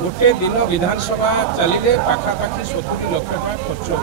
गोटे दिन विधानसभा चलिले पाखापाखि 70 लाख टका खर्च हो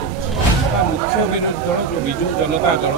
मुख्य विरोधी दल जो विजु जनता दल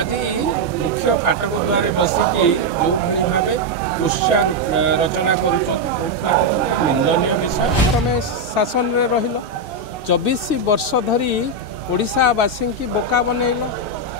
आज मुख्य फाटक द्वारे बसिकी जो भाव उत्साह रचना करंदनीय विषय तुम शासन में रहिल 24 वर्ष धरी ओडिशावासी की बोका बनइल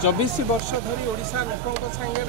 24 वर्ष धरी ओडिशा लोकों सांगे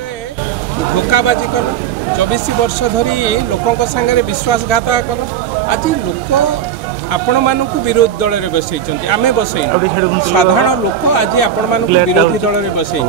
धोकाबाजी कल 24 वर्ष धरी लोकों सांगे विश्वासघात कल आज लोक आपण मानक विरोधी दल में बसई आम बसई साधारण लोक आज आपण मानक विरोधी दल में बसई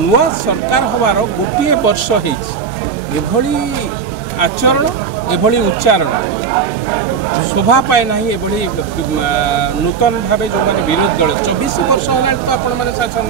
नुआ सरकार हबार गोटे वर्ष होभली आचरण एभली उच्चारण शोभा पाए ना एभली नूतन भाव जो मैंने विरोधी दल 24 वर्ष है तो आपण मैंने शासन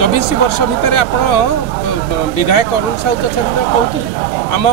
24 वर्ष भितर आप विधायक अरुण साहू तो कहते आम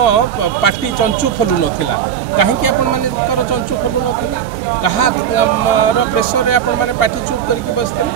पार्टी चंचु खोलु नाला कहीं आपण मानकर चंचु खोलु नाला प्रेसर आपण मैंने पार्टी चुप करके बसते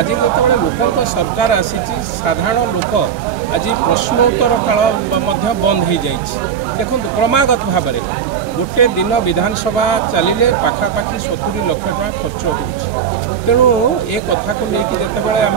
आज जो लोक सरकार आसी साधारण लोक आज प्रश्नोत्तर काल बंद हो जाए देखो क्रमागत भाव में गोटे दिन विधानसभा चलिले पाखापाखि 70 लाख टका खर्च हो तेणु ए कथा को लेकिन जितेबाला आम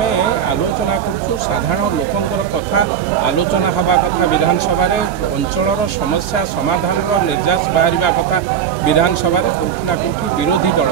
आलोचना करूँ साधारण लोकंर कथा आलोचना हवा कथा विधानसभा अंचल समस्या समाधान निर्यास बाहर कथा विधानसभा कौटि ना कौटि विरोधी दल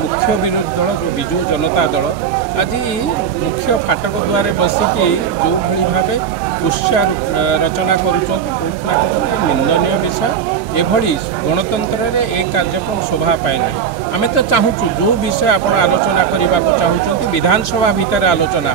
मुख्य विरोधी दल जो विजु जनता दल आज मुख्य फाटक द्वारे बसिकी जो भाव उत्साह रचना करंदनीय विषय एभली गणतंत्र में एक कार्यक्रम शोभा पाए ना आम तो चाहूँ जो विषय आप आलोचना करने को चाहूँ विधानसभा भितर आलोचना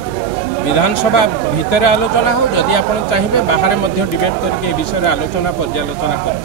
विधानसभा भितर आलोचना हो जदि आप चाहिए बाहर डिबेट करके विषय आलोचना पर्यालोचना कर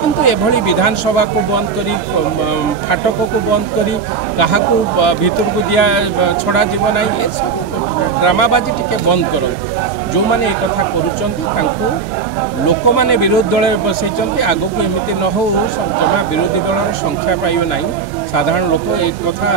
किंतु एभली विधानसभा को बंद करी फाटक को बंद करी क्या भीतर को दिया छड़ा जीव ना ये सब ड्रामाबाजी टिके बंद करो जो मैंने एक कथा करूँ लोक मैंने विरोधी दल में बसई आग को एमती न हो जमा विरोधी दल संख्या पाइबे ना साधारण लोक एक कथा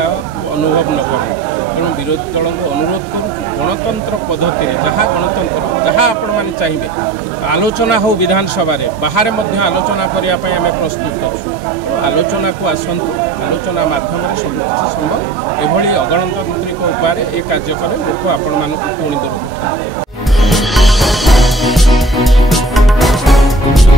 अनुभव न करें तेणु विरोधी दल को अनुरोध करूँ गणतंत्र पद्धति जहाँ गणतंत्र जहाँ आपण मैंने चाहिए आलोचना हो विधानसभा बाहर आलोचना करने आम प्रस्तुत कर आलोचना को आसतु आलोचना मध्यम सब किसी संभव एभली अगणतांत्रिक उपाय ए कार्य करें लोक आपण मानक पुणी दौड़